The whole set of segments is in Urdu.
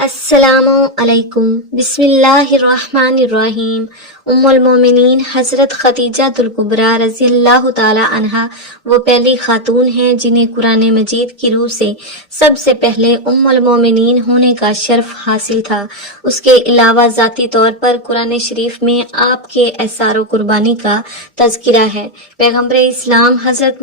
السلام علیکم، بسم اللہ الرحمن الرحیم۔ ام المومنین حضرت خدیجہ الکبریٰ رضی اللہ تعالی عنہا وہ پہلی خاتون ہیں جنہیں قرآن مجید کی روح سب سے پہلے ام المومنین ہونے کا شرف حاصل تھا۔ اس کے علاوہ ذاتی طور پر قرآن شریف میں آپ کے احسار و قربانی کا تذکرہ ہے۔ پیغمبر اسلام حضرت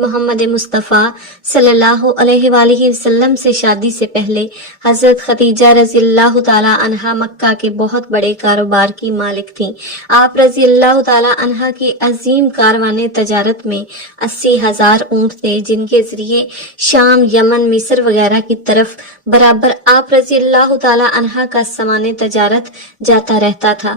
محمد مصطفیٰ صلی اللہ علیہ وآلہ وسلم سے شادی سے پہلے حضرت خدیجہ رضی اللہ تعالیٰ عنہا مکہ کے بہت بڑے کاروبار کی مالک تھیں۔ آپ رضی اللہ تعالیٰ عنہا کی عظیم کاروان تجارت میں 80,000 اونٹ تھے، جن کے ذریعے شام، یمن، مصر وغیرہ کی طرف برابر آپ رضی اللہ تعالیٰ عنہا کا سامان تجارت جاتا رہتا تھا۔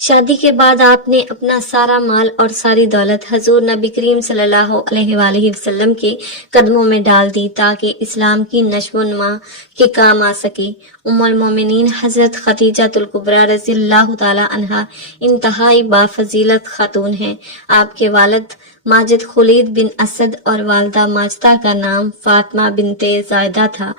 شادی کے بعد آپ نے اپنا سارا مال اور ساری دولت حضور نبی کریم صلی اللہ علیہ وآلہ وسلم کے قدموں میں ڈال دی تاکہ اسلام کی نشو و نما کے کام آ سکے۔ ام المومنین حضرت خدیجہ الکبریٰ رضی اللہ تعالی عنہا انتہائی بافضیلت خاتون ہیں۔ آپ کے والد ماجد خلید بن اسد اور والدہ ماجدہ کا نام فاطمہ بنت زائدہ تھا۔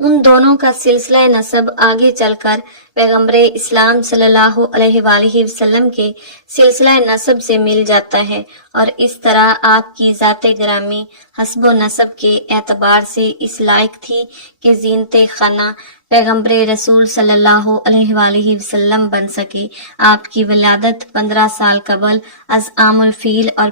ان دونوں کا سلسلہ نسب آگے چل کر پیغمبر اسلام صلی اللہ علیہ وآلہ وسلم کے سلسلہ نسب سے مل جاتا ہے، اور اس طرح آپ کی ذات گرامی حسب و نسب کے اعتبار سے اس لائق تھی کہ زینت خانہ پیغمبر رسول صلی اللہ علیہ وآلہ وسلم بن سکے۔ آپ کی ولادت 15 سال قبل از عام الفیل اور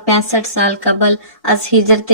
65 سال قبل از ہجرت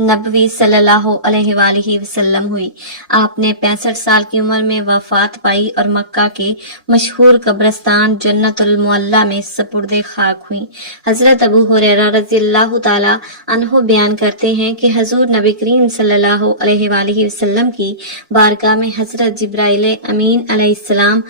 نبوی صلی اللہ علیہ وآلہ وسلم ہوئی۔ آپ نے 65 سال کی عمر میں وفات پائی اور مکہ کے مشہور قبرستان جنت المعلی میں سپرد خاک ہوئی۔ حضرت ابو ہریرہ رضی اللہ تعالی عنہ بیان کرتے ہیں کہ حضور نبی کریم صلی اللہ علیہ وآلہ وسلم کی بارگاہ میں حضرت جبرائیل امین علیہ السلام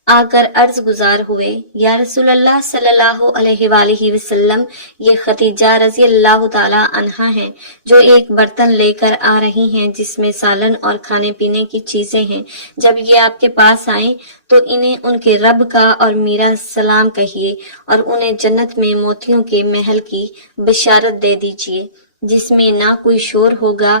آ کر عرض گزار ہوئے، یا رسول اللہ صلی اللہ علیہ وآلہ وسلم، یہ خدیجہ رضی اللہ تعالی عنہا ہیں جو ایک برتن لے کر آ رہی ہیں جس میں سالن اور کھانے پینے کی چیزیں ہیں۔ جب یہ آپ کے پاس آئیں تو انہیں ان کے رب کا اور میرا سلام کہیے، اور انہیں جنت میں موتیوں کے محل کی بشارت دے دیجیے جس میں نہ کوئی شور ہوگا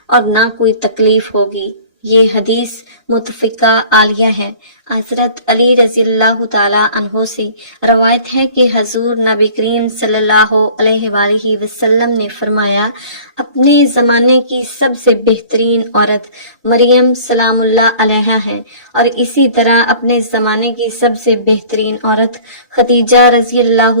اور نہ کوئی تکلیف ہوگی۔ یہ حدیث متفقہ عالیہ ہے۔ حضرت علی رضی اللہ تعالی عنہ سے روایت ہے کہ حضور نبی کریم صلی اللہ علیہ وآلہ وسلم نے فرمایا، اپنے زمانے کی سب سے بہترین عورت مریم سلام اللہ علیہا ہے، اور اسی طرح اپنے زمانے کی سب سے بہترین عورت خدیجہ رضی اللہ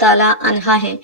تعالی عنہا ہے۔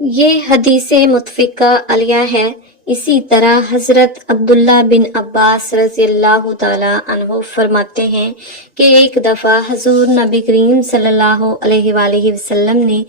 یہ حدیث متفقہ علیہ ہے۔ اسی طرح حضرت عبداللہ بن عباس رضی اللہ تعالی عنہ فرماتے ہیں کہ ایک دفعہ حضور نبی کریم صلی اللہ علیہ وآلہ وسلم نے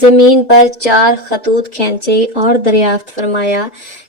زمین پر 4 خطوط کھینچے اور دریافت فرمایا،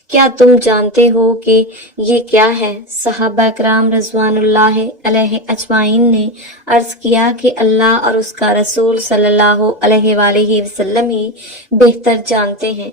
کیا تم جانتے ہو کہ یہ کیا ہے؟ صحابہ کرام رضوان اللہ علیہ اجمعین نے عرض کیا کہ اللہ اور اس کا رسول صلی اللہ علیہ وآلہ وسلم ہی بہتر جانتے ہیں۔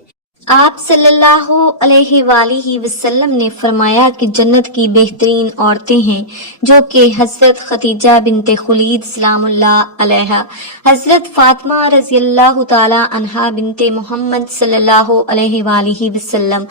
آپ صلی اللہ علیہ وآلہ وسلم نے فرمایا کہ جنت کی بہترین عورتیں ہیں جو کہ حضرت خدیجہ بنت خلید سلام اللہ علیہا، حضرت فاطمہ رضی اللہ تعالی عنہا بنت محمد صلی اللہ علیہ وآلہ وسلم،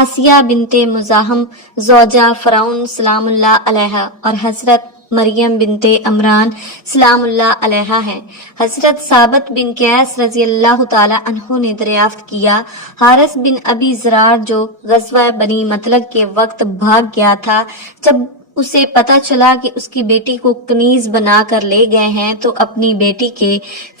آسیہ بنت مزاحم زوجہ فرعون سلام اللہ علیہا، اور حضرت مریم بنت عمران سلام اللہ علیہا ہے۔ حضرت ثابت بن قیس رضی اللہ تعالی عنہ نے دریافت کیا، حارث بن ابی زرار جو غزوہ بنی مطلق کے وقت بھاگ گیا تھا، جب اسے پتہ چلا کہ اس کی بیٹی کو کنیز بنا کر لے گئے ہیں تو اپنی بیٹی کے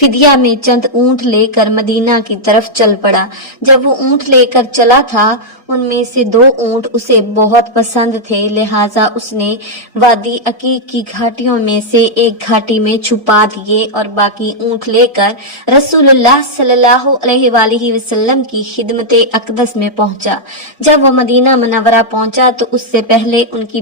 فدیہ میں چند اونٹ لے کر مدینہ کی طرف چل پڑا۔ جب وہ اونٹ لے کر چلا تھا، ان میں سے 2 اونٹ اسے بہت پسند تھے، لہٰذا اس نے وادی عقیق کی گھاٹیوں میں سے ایک گھاٹی میں چھپا دیے اور باقی اونٹ لے کر رسول اللہ صلی اللہ علیہ وآلہ وسلم کی خدمت اقدس میں پہنچا۔ جب وہ مدینہ منورہ پہنچا تو اس سے پہلے ان کی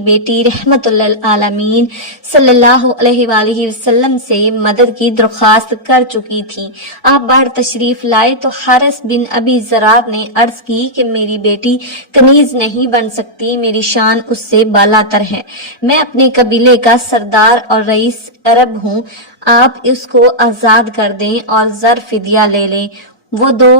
بیٹی رحمت للعالمین صلی اللہ علیہ وآلہ وسلم سے مدد کی درخواست کر چکی تھی۔ آپ باہر تشریف لائے تو حارث بن ابی زرار نے عرض کی کہ میری بیٹی کنیز نہیں بن سکتی، میری شان اس سے بالا تر ہے، میں اپنے قبیلے کا سردار اور رئیس عرب ہوں، آپ اس کو آزاد کر دیں اور زر فدیہ لے لیں۔ وہ 2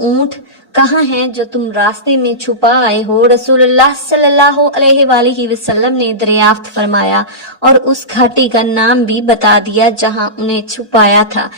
اونٹ کہاں ہیں جو تم راستے میں چھپا آئے ہو؟ رسول اللہ صلی اللہ علیہ وآلہ وسلم نے دریافت فرمایا اور اس گھاٹی کا نام بھی بتا دیا جہاں انہیں چھپایا تھا۔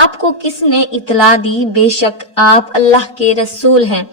آپ کو کس نے اطلاع دی؟ بے شک آپ اللہ کے رسول ہیں۔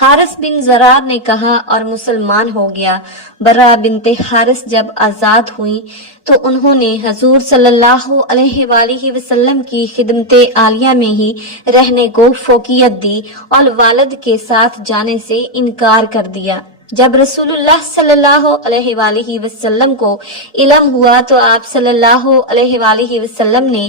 حارث بن زرار نے کہا اور مسلمان ہو گیا۔ برہ بنت حارث جب آزاد ہوئی تو انہوں نے حضور صلی اللہ علیہ وآلہ وسلم کی خدمت عالیہ میں ہی رہنے کو فوقیت دی اور والد کے ساتھ جانے سے انکار کر دیا۔ جب رسول اللہ صلی اللہ علیہ وآلہ وسلم کو علم ہوا تو آپ صلی اللہ علیہ وآلہ وسلم نے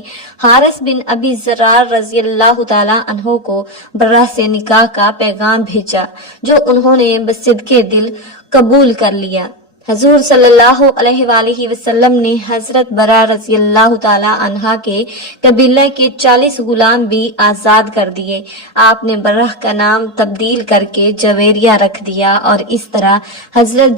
حارث بن ابی زرار رضی اللہ تعالی عنہ کو برہ سے نکاح کا پیغام بھیجا، جو انہوں نے بصدقِ دل قبول کر لیا۔ حضور صلی اللہ علیہ وآلہ وسلم نے حضرت برہ رضی اللہ تعالی عنہا کے قبیلے کے 40 غلام بھی آزاد کر دیے۔ آپ نے برہ کا نام تبدیل کر کے جویریہ رکھ دیا اور اس طرح حضرت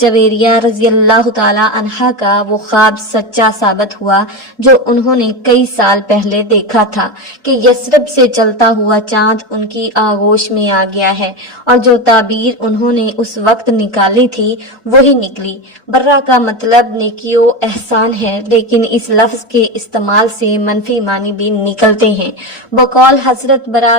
جویریہ رضی اللہ تعالی عنہا کا وہ خواب سچا ثابت ہوا جو انہوں نے کئی سال پہلے دیکھا تھا کہ یثرب سے چلتا ہوا چاند ان کی آغوش میں آ گیا ہے، اور جو تعبیر انہوں نے اس وقت نکالی تھی وہی نکلی۔ برہ کا مطلب نیکی و احسان ہے، لیکن اس لفظ کے استعمال سے منفی معنی بھی نکلتے ہیں۔ بقول حضرت برہ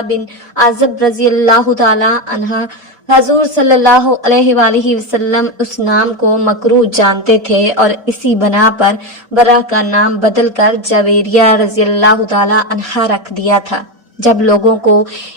بن عازب رضی اللہ تعالی عنہ، حضور صلی اللہ علیہ وآلہ وسلم اس نام کو مکروہ جانتے تھے اور اسی بنا پر برہ کا نام بدل کر جویریہ رضی اللہ تعالی عنہ رکھ دیا تھا۔ جب لوگوں کو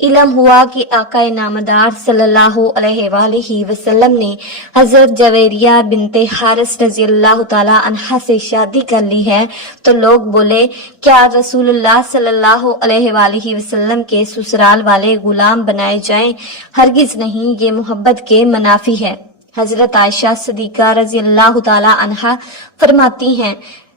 علم ہوا کہ آقا نامدار صلی اللہ علیہ وآلہ وسلم نے حضرت جویریہ بنت حارث رضی اللہ تعالی عنہ سے شادی کر لی ہے تو لوگ بولے، کیا رسول اللہ صلی اللہ علیہ وآلہ وسلم کے سسرال والے غلام بنائے جائیں؟ ہرگز نہیں، یہ محبت کے منافی ہے۔ حضرت عائشہ صدیقہ رضی اللہ تعالی عنہا فرماتی ہیں،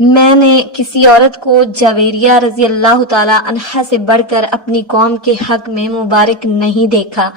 میں نے کسی عورت کو جویریہ رضی اللہ تعالی عنہا سے بڑھ کر اپنی قوم کے حق میں مبارک نہیں دیکھا۔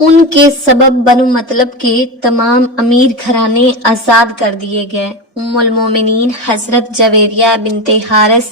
ان کے سبب بنو مطلب کے تمام امیر گھرانے آزاد کر دیے گئے۔ ام المومنین حضرت جویریہ بنت حارث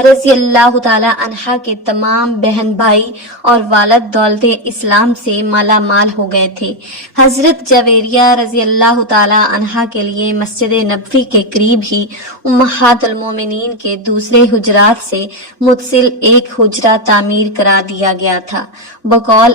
رضی اللہ تعالی عنہا کے تمام بہن بھائی اور والد دولت اسلام سے مالا مال ہو گئے تھے۔ حضرت جویریہ رضی اللہ تعالی عنہا کے لیے مسجد نبوی کے قریب ہی امہات المومنین کے دوسرے حجرات سے متصل ایک حجرہ تعمیر کرا دیا گیا تھا۔ بقول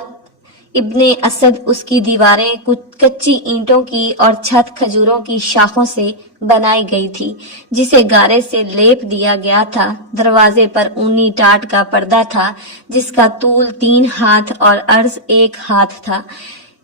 ابن اسد اس کی دیواریں کچی اینٹوں کی اور چھت کھجوروں کی شاخوں سے بنائی گئی تھی، جسے گارے سے لیپ دیا گیا تھا۔ دروازے پر اونی ٹاٹ کا پردہ تھا جس کا طول 3 ہاتھ اور عرض 1 ہاتھ تھا۔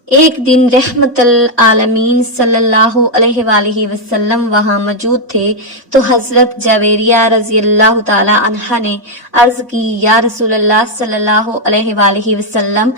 ایک دن رحمت العالمین صلی اللہ علیہ وآلہ وسلم وہاں موجود تھے تو حضرت جویریہ رضی اللہ تعالی عنہا نے عرض کی، یا رسول اللہ صلی اللہ علیہ وآلہ وسلم،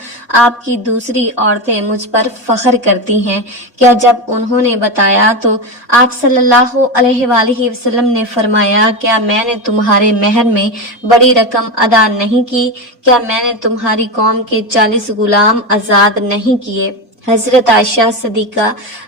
آپ کی دوسری عورتیں مجھ پر فخر کرتی ہیں کیا؟ جب انہوں نے بتایا تو آپ صلی اللہ علیہ وآلہ وسلم نے فرمایا، کیا میں نے تمہارے مہر میں بڑی رقم ادا نہیں کی؟ کیا میں نے تمہاری قوم کے 40 غلام آزاد نہیں کیے؟ حضرت عائشہ صدیقہ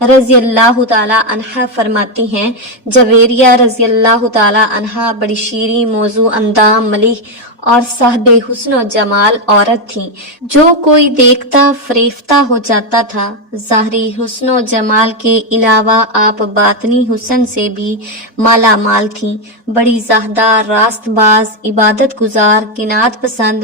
رضی اللہ تعالی عنہا فرماتی ہیں، جویریہ رضی اللہ تعالی عنہا بڑی شیریں موضوع اندام ملیح اور صاحب حسن و جمال عورت تھی، جو کوئی دیکھتا فریفتہ ہو جاتا تھا۔ ظاہری حسن و جمال کے علاوہ آپ باطنی حسن سے بھی مالا مال تھیں۔ بڑی زاہدہ، راست باز، عبادت گزار، قناعت پسند،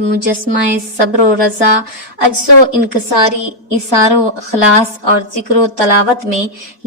مجسمہ صبر و رضا، عجز و انکساری، اثار و اخلاص اور ذکر و تلاوت میں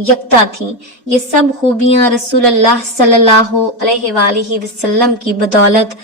یکتا تھیں۔ یہ سب خوبیاں رسول اللہ صلی اللہ علیہ وآلہ وسلم کی بدولت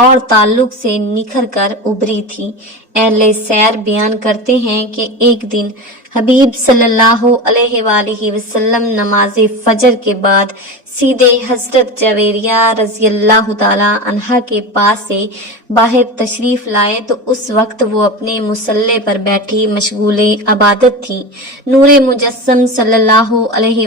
اور تعلق سے نکھر کر ابھری تھی۔ اہل سیر بیان کرتے ہیں کہ ایک دن حبیب صلی اللہ علیہ وآلہ وسلم نماز فجر کے بعد سیدھے حضرت جویریہ رضی اللہ تعالی عنہا کے پاس سے باہر تشریف لائے تو اس وقت وہ اپنے مصلے پر بیٹھی مشغول عبادت تھی۔ نور مجسم صلی اللہ علیہ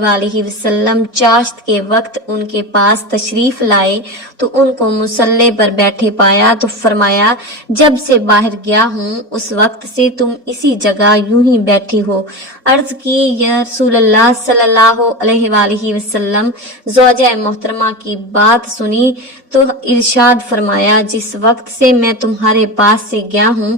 وآلہ وسلم چاشت کے وقت ان کے پاس تشریف لائے تو ان کو مصلے پر بیٹھے پایا تو فرمایا، جب سے باہر گیا ہوں اس وقت سے تم اسی جگہ یوں ہی بیٹھی ہو۔ عرض کی، یا رسول اللہ صلی اللہ علیہ وآلہ وسلم، زوجہ محترمہ کی بات سنی تو ارشاد فرمایا، جس وقت سے میں تمہارے پاس سے گیا ہوں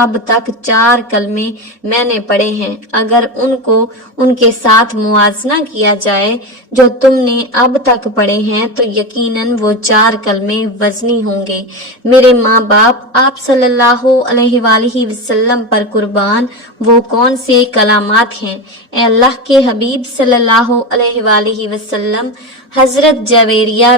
اب تک 4 کلمے میں نے پڑھے ہیں، اگر ان کو ان کے ساتھ موازنہ کیا جائے جو تم نے اب تک پڑھے ہیں تو یقیناً وہ 4 کلمے وزنی ہوں گے۔ میرے ماں باپ آپ صلی اللہ علیہ وآلہ وسلم پر قربان، وہ کون سے کلمات ہیں؟ اے اللہ کے حبیب صلی اللہ علیہ وآلہ وسلم، حضرت جویریہ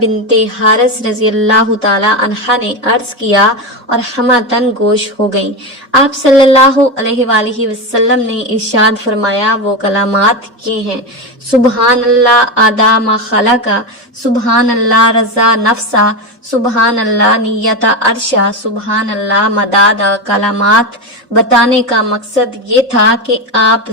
بنت حارث رضی اللہ تعالی عنہا نے عرض کیا اور ہمہ گوش ہو گئیں۔ آپ صلی اللہ علیہ وآلہ وسلم نے ارشاد فرمایا، وہ کلمات یہ ہیں: سبحان اللہ عدد ما خلق، سبحان اللہ رضا نفسا، سبحان اللہ نیت عرشا، سبحان اللہ مداد کلمات۔ بتانے کا مقصد یہ تھا کہ آپ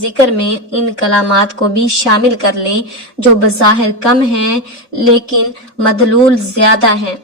ذکر میں ان کلمات کو بھی شامل کر لیں جو بظاہر کم ہیں لیکن مدلول زیادہ ہیں۔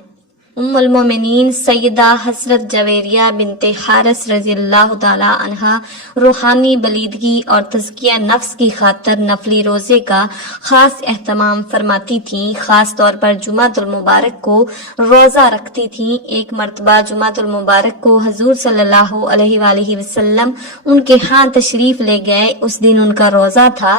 ام المومنین سیدہ حضرت جویریہ بنت حارث رضی اللہ تعالی عنہا روحانی بلیدگی اور تزکیہ نفس کی خاطر نفلی روزے کا خاص اہتمام فرماتی تھیں، خاص طور پر جمعۃ المبارک کو روزہ رکھتی تھیں۔ ایک مرتبہ جمعۃ المبارک کو حضور صلی اللہ علیہ وآلہ وسلم ان کے ہاں تشریف لے گئے۔ اس دن ان کا روزہ تھا۔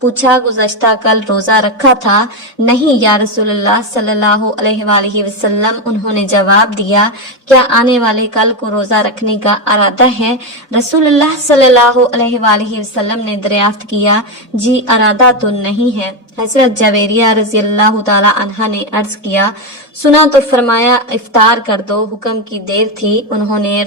پوچھا، گزشتہ کل روزہ رکھا تھا؟ نہیں یا رسول اللہ صلی اللہ علیہ وآلہ وسلم، انہوں نے جواب دیا، کیا آنے والے کل کو روزہ رکھنے کا ارادہ ہے؟ رسول اللہ صلی اللہ علیہ وآلہ وسلم نے دریافت کیا، جی ارادہ تو نہیں ہے۔ حضرت جویریہ رضی اللہ تعالی عنہا نے عرض کیا، سنا تو فرمایا افطار کر دو۔ حکم کی دیر تھی، انہوں نے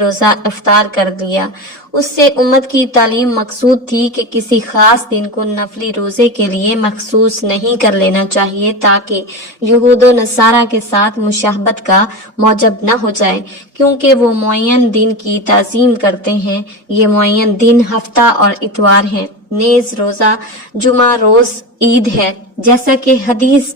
روزہ افطار کر لیا۔ اس سے امت کی تعلیم مقصود تھی کہ کسی خاص دن کو نفلی روزے کے لیے مخصوص نہیں کر لینا چاہیے تاکہ یہود و نصارہ کے ساتھ مشابہت کا موجب نہ ہو جائے، کیونکہ وہ معین دن کی تعظیم کرتے ہیں۔ یہ معین دن ہفتہ اور اتوار ہیں، نیز روزہ جمعہ روز عید ہے، جیسا کہ حدیث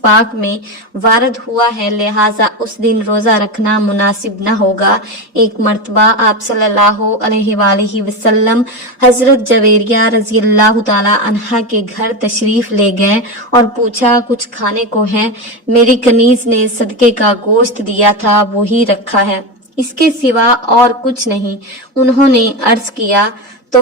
پاک میں وارد ہوا ہے، لہٰذا اس دن روزہ رکھنا مناسب نہ ہوگا۔ ایک مرتبہ آپ صلی اللہ علیہ وآلہ وسلم حضرت جویریہ رضی اللہ تعالی عنہا کے گھر تشریف لے گئے اور پوچھا، کچھ کھانے کو ہے؟ میری کنیز نے صدقے کا گوشت دیا تھا، وہی رکھا ہے، اس کے سوا اور کچھ نہیں۔ انہوں نے عرض کیا تو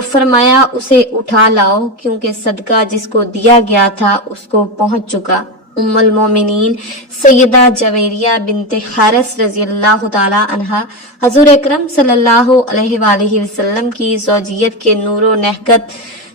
فرمایا، اسے اٹھا لاؤ، کیونکہ صدقہ جس کو دیا گیا تھا اس کو پہنچ چکا۔ ام المومنین سیدہ جویریہ بنت حارث رضی اللہ تعالی عنہا حضور اکرم صلی اللہ علیہ وآلہ وسلم کی زوجیت کے نور و نہکت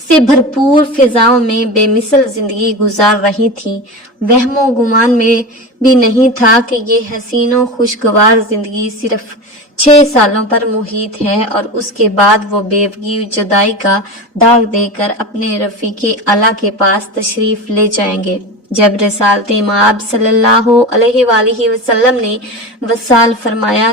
سے بھرپور فضاؤں میں بے مثل زندگی گزار رہی تھیں۔ وہم و گمان میں بھی نہیں تھا کہ یہ حسین و خوشگوار زندگی صرف 6 سالوں پر محیط ہے اور اس کے بعد وہ بیوگی جدائی کا داغ دے کر اپنے رفیق اعلیٰ کے پاس تشریف لے جائیں گے۔ جب رسالت مآب صلی اللہ علیہ وآلہ وسلم نے وصال فرمایا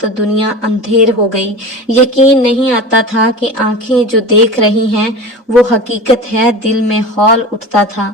تو دنیا اندھیر ہو گئی۔ یقین نہیں آتا تھا کہ آنکھیں جو دیکھ رہی ہیں وہ حقیقت ہے۔ دل میں ہول اٹھتا تھا،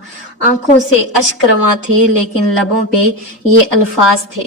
آنکھوں سے اشک رواں تھے، لیکن لبوں پہ یہ الفاظ تھے،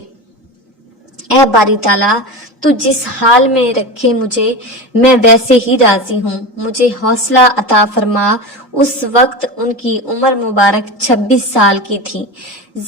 اے باری تعالیٰ، تو جس حال میں رکھے مجھے، میں ویسے ہی راضی ہوں، مجھے حوصلہ عطا فرما۔ اس وقت ان کی عمر مبارک 26 سال کی تھی۔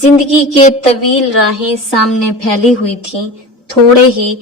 زندگی کے طویل راہیں سامنے پھیلی ہوئی تھیں۔ تھوڑے ہی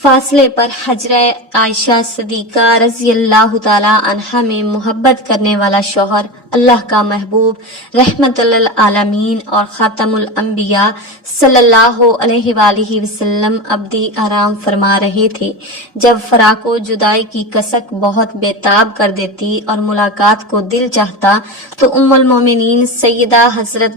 فاصلے پر حجرہ عائشہ صدیقہ رضی اللہ تعالی عنہا میں محبت کرنے والا شوہر، اللہ کا محبوب، رحمت للعالمین اور خاتم الانبیاء صلی اللہ علیہ وآلہ وسلم ابدی آرام فرما رہے تھے۔ جب فراق و جدائی کی کسک بہت بےتاب کر دیتی اور ملاقات کو دل چاہتا تو ام المومنین سیدہ حضرت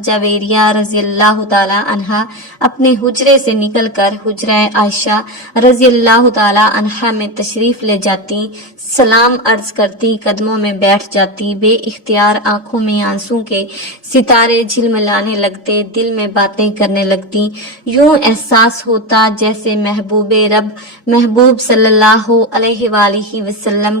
جویریہ رضی اللہ تعالی عنہا اپنے حجرے سے نکل کر حجرہ عائشہ رضی اللہ تعالی عنہا میں تشریف لے جاتی، سلام عرض کرتی، قدموں میں بیٹھ جاتی، بے اختیار آنکھوں میں آنسوں کے ستارے جھلملانے لگتے، دل میں باتیں کرنے لگتی۔ یوں احساس ہوتا جیسے محبوب رب محبوب صلی اللہ علیہ وآلہ وسلم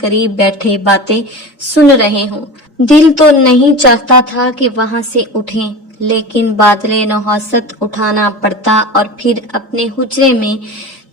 قریب بیٹھے باتیں سن رہے ہوں۔ دل تو نہیں چاہتا تھا کہ وہاں سے اٹھیں، لیکن بادل نحوست اٹھانا پڑتا اور پھر اپنے حجرے میں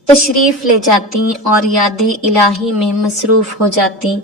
تشریف لے جاتی اور یاد الہی میں مصروف ہو جاتی۔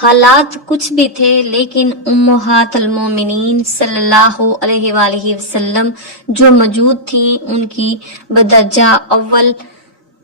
حالات کچھ بھی تھے، لیکن امہات المومنین صلی اللہ علیہ وآلہ وسلم جو موجود تھیں ان کی بدرجہ اول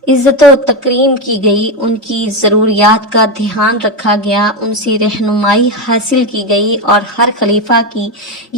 عزت و تکریم کی گئی، ان کی ضروریات کا دھیان رکھا گیا، ان سے رہنمائی حاصل کی گئی اور ہر خلیفہ کی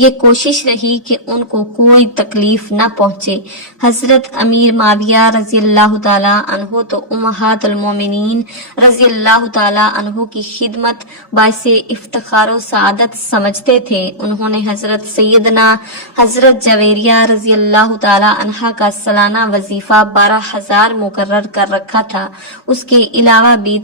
یہ کوشش رہی کہ ان کو کوئی تکلیف نہ پہنچے۔ حضرت امیر معاویہ رضی اللہ تعالیٰ عنہ تو امہات المومنین رضی اللہ تعالیٰ عنہ کی خدمت باعث افتخار و سعادت سمجھتے تھے۔ انہوں نے حضرت سیدنا حضرت جویریہ رضی اللہ تعالیٰ عنہ کا سالانہ وظیفہ 12,000 مقرر کر رکھا تھا، اس کے علاوہ بھی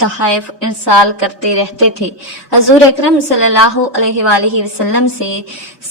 تحائف ارسال کرتے رہتے تھے۔ حضور اکرم صلی اللہ علیہ وآلہ وسلم سے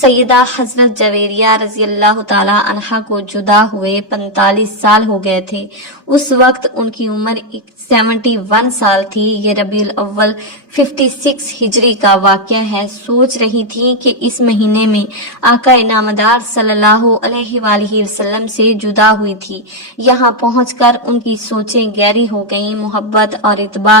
سیدہ حضرت جویریہ رضی اللہ تعالیٰ عنہ کو جدا ہوئے 45 سال ہو گئے تھے۔ اس وقت ان کی عمر 71 سال تھی۔ یہ ربیع الاول 56 ہجری کا واقعہ ہے۔ سوچ رہی تھی کہ اس مہینے میں آقا نامدار صلی اللہ علیہ وآلہ وسلم سے جدا ہوئی تھی۔ یہاں پہنچ کر ان کی سوچیں گہری ہو گئیں۔ محبت اور اتباع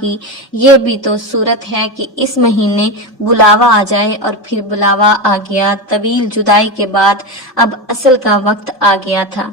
کی یہ بھی تو صورت ہے کہ اس مہینے بلاوا آ جائے، اور پھر بلاوا آ گیا۔ طویل جدائی کے بعد اب اصل کا وقت آ گیا تھا۔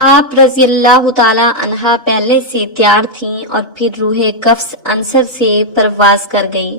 آپ رضی اللہ تعالیٰ عنہا پہلے سے تیار تھیں اور پھر روح قفس عنصر سے پرواز کر گئی۔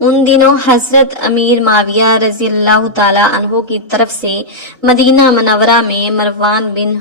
ان دنوں حضرت امیر معاویہ رضی اللہ تعالیٰ عنہ کی طرف سے مدینہ منورہ میں مروان بن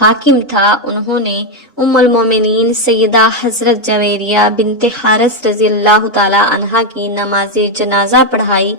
حاکم تھا۔ انہوں نے ام المومنین سیدہ حضرت جویریہ بنت حارث رضی اللہ تعالیٰ عنہ کی نماز جنازہ پڑھائی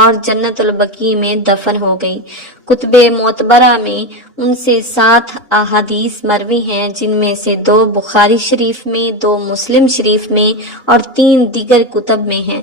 اور جنت البقیع میں دفن ہو گئی۔ کتب معتبرہ میں ان سے 7 احادیث مروی ہیں، جن میں سے 2 بخاری شریف میں، 2 مسلم شریف میں اور 3 دیگر کتب میں ہیں۔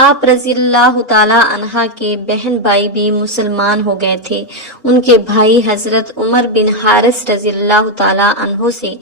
آپ رضی اللہ تعالیٰ عنہ کے بہن بھائی بھی مسلمان ہو گئے تھے۔ ان کے بھائی حضرت عمر بن حارث رضی اللہ تعالیٰ عنہ سے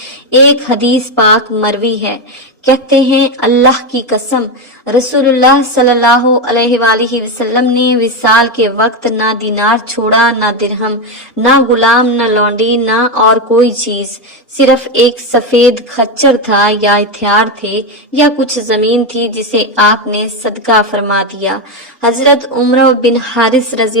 ایک حدیث پاک مروی ہے، کہتے ہیں اللہ کی قسم رسول اللہ صلی اللہ علیہ وآلہ وسلم نے وصال کے وقت نہ دینار چھوڑا، نہ درہم، نہ غلام، نہ لونڈی، نہ اور کوئی چیز، صرف ایک سفید خچر تھا یا ہتھیار تھے یا کچھ زمین تھی جسے آپ نے صدقہ فرما دیا۔ حضرت عمر بن حارث رضی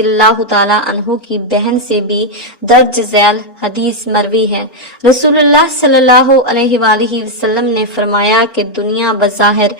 اللہ تعالیٰ عنہ کی بہن سے بھی درج ذیل حدیث مروی ہے۔ رسول اللہ صلی اللہ علیہ وآلہ وسلم نے فرمایا کہ دنیا بظاہر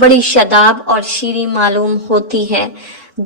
بڑی شاداب اور شیریں معلوم ہوتی ہے۔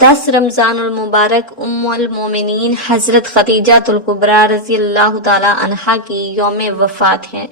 10 رمضان المبارک ام المومنین حضرت خدیجہ الکبریٰ رضی اللہ تعالیٰ عنہا کی یوم وفات ہے۔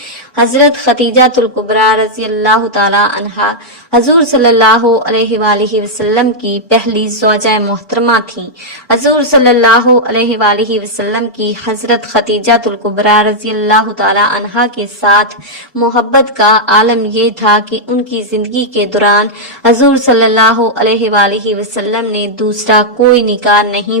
حضرت خدیجہ الکبریٰ رضی اللہ تعالیٰ عنہا حضور صلی اللہ علیہ وآلہ وسلم کی پہلی زوجہ محترمہ تھیں۔ حضور صلی اللہ علیہ وآلہ وسلم کی حضرت خدیجہ الکبریٰ رضی اللہ تعالیٰ عنہا کے ساتھ محبت کا عالم یہ تھا کہ ان کی زندگی کے دوران حضور صلی اللہ علیہ وآلہ وسلم نے دوسرا کوئی نکاح نہیں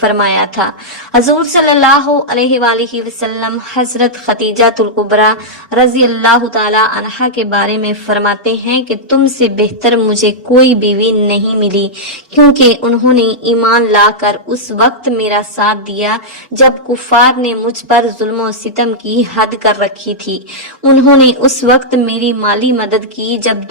فرمایا تھا۔ حضور صلی اللہ علیہ وآلہ وسلم حضرت خدیجہ الکبریٰ رضی اللہ تعالی عنہا کے بارے میں فرماتے ہیں کہ تم سے بہتر مجھے کوئی بیوی نہیں ملی، کیونکہ انہوں نے ایمان لا کر اس وقت میرا ساتھ دیا جب کفار نے مجھ پر ظلم و ستم کی حد کر رکھی تھی۔ انہوں نے اس وقت میری مالی مدد کی جب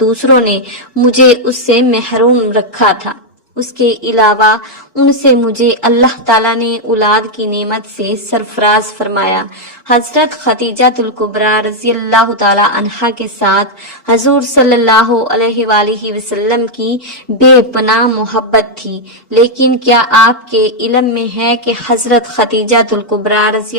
دوسروں نے مجھے اس سے محروم رکھا تھا۔ اس کے علاوہ ان سے مجھے اللہ تعالیٰ نے اولاد کی نعمت سے سرفراز فرمایا۔ حضرت خدیجہ الکبریٰ رضی اللہ تعالی عنہا کے ساتھ حضور صلی اللہ علیہ وآلہ وسلم کی بے پناہ محبت تھی، لیکن کیا آپ کے علم میں ہے کہ حضرت خدیجہ الکبریٰ رضی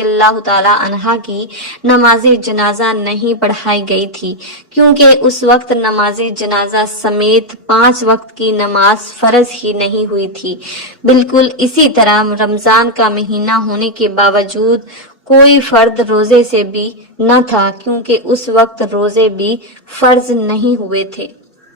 اللہ تعالی عنہا کی نماز جنازہ نہیں پڑھائی گئی تھی، کیونکہ اس وقت نماز جنازہ سمیت 5 وقت کی نماز فرض ہی نہیں ہوئی تھی۔ بالکل اسی طرح رمضان کا مہینہ ہونے کے باوجود کوئی فرد روزے سے بھی نہ تھا، کیونکہ اس وقت روزے بھی فرض نہیں ہوئے تھے۔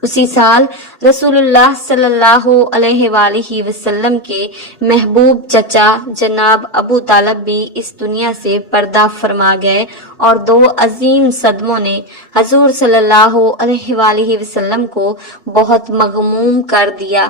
اسی سال رسول اللہ صلی اللہ علیہ وآلہ وسلم کے محبوب چچا جناب ابو طالب بھی اس دنیا سے پردہ فرما گئے، اور 2 عظیم صدموں نے حضور صلی اللہ علیہ وآلہ وسلم کو بہت مغموم کر دیا۔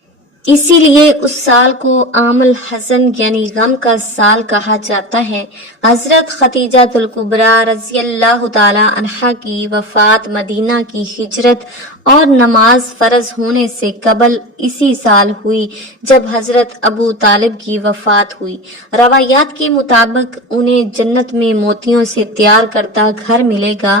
اسی لیے اس سال کو عام الحزن یعنی غم کا سال کہا جاتا ہے۔ حضرت خدیجہ الکبریٰ رضی اللہ تعالی عنہا کی وفات مدینہ کی ہجرت اور نماز فرض ہونے سے قبل اسی سال ہوئی جب حضرت ابو طالب کی وفات ہوئی۔ روایات کے مطابق انہیں جنت میں موتیوں سے تیار کردہ گھر ملے گا۔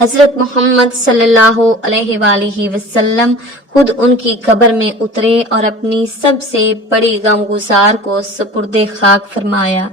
حضرت محمد صلی اللہ علیہ وآلہ وسلم خود ان کی قبر میں اترے اور اپنی سب سے بڑی غمگسار کو سپرد خاک فرمایا۔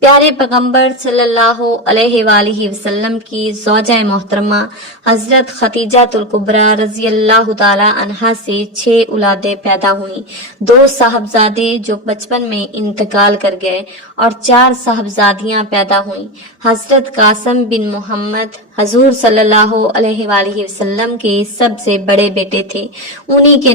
پیارے پیغمبر صلی اللہ علیہ وآلہ وسلم کی زوجہ محترمہ حضرت خدیجہ الکبریٰ رضی اللہ تعالی عنہا سے 6 اولادیں پیدا ہوئیں، 2 صاحبزادے جو بچپن میں انتقال کر گئے اور 4 صاحبزادیاں پیدا ہوئیں۔ حضرت قاسم بن محمد حضور صلی اللہ علیہ وآلہ وسلم کے سب سے بڑے بیٹے تھے، انہی کے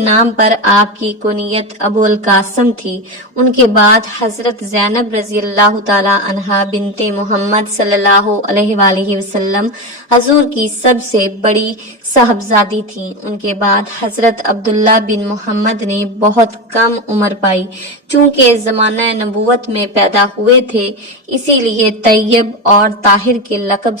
نام پر آپ کی کنیت ابو القاسم تھی۔ ان کے بعد حضرت زینب رضی اللہ تعالی عنہا بنت محمد صلی اللہ علیہ وآلہ وسلم حضور کی سب سے بڑی صاحبزادی تھیں۔ ان کے بعد حضرت عبداللہ بن محمد نے بہت کم عمر پائی، چونکہ زمانہ نبوت میں پیدا ہوئے تھے اسی لیے طیب اور طاہر کے لقب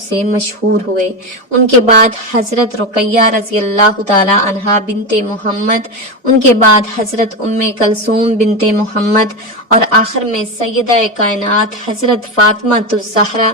سے مشہور ہوئے۔ ان کے بعد حضرت رقیہ رضی اللہ تعالی عنہا بنت محمد، ان کے بعد حضرت ام کلثوم بنت محمد اور آخر میں سیدہ کائنات حضرت فاطمہ الزہرا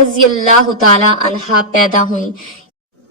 رضی اللہ تعالی عنہا پیدا ہوئیں۔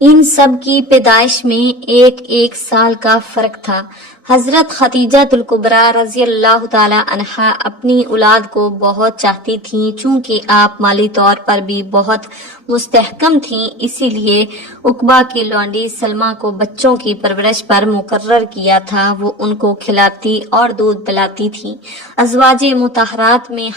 ان سب کی پیدائش میں ایک سال کا فرق تھا۔ حضرت خدیجہ الکبریٰ رضی اللہ تعالی عنہا اپنی اولاد کو بہت چاہتی تھیں، چونکہ آپ مالی طور پر بھی بہت مستحکم تھیں، اسی لیے عقبہ کی لونڈی سلمہ کو بچوں کی پرورش پر مقرر کیا تھا۔ وہ ان کو کھلاتی اور دودھ پلاتی تھیں۔ ازواج مطہرات میں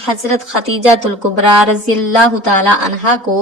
حضرت خدیجہ الکبریٰ رضی اللہ تعالی عنہا کو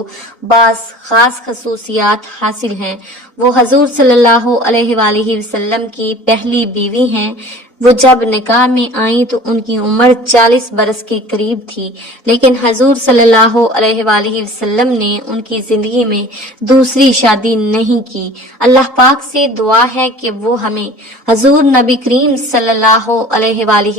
بعض خاص خصوصیات حاصل ہیں۔ وہ حضور صلی اللہ علیہ وآلہ وسلم کی پہلی بیوی ہیں۔ وہ جب نکاح میں آئیں تو ان کی عمر 40 برس کے قریب تھی، لیکن حضور صلی اللہ علیہ وآلہ وسلم نے ان کی زندگی میں دوسری شادی نہیں کی۔ اللہ پاک سے دعا ہے کہ وہ ہمیں حضور نبی کریم صلی اللہ علیہ وآلہ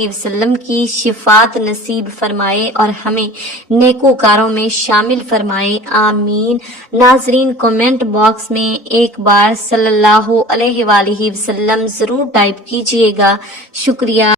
وسلم کی شفاعت نصیب فرمائے اور ہمیں نیکوکاروں میں شامل فرمائے، آمین۔ ناظرین، کمنٹ باکس میں ایک بار صلی اللہ علیہ وآلہ وسلم ضرور ٹائپ کیجئے گا۔ شکریہ۔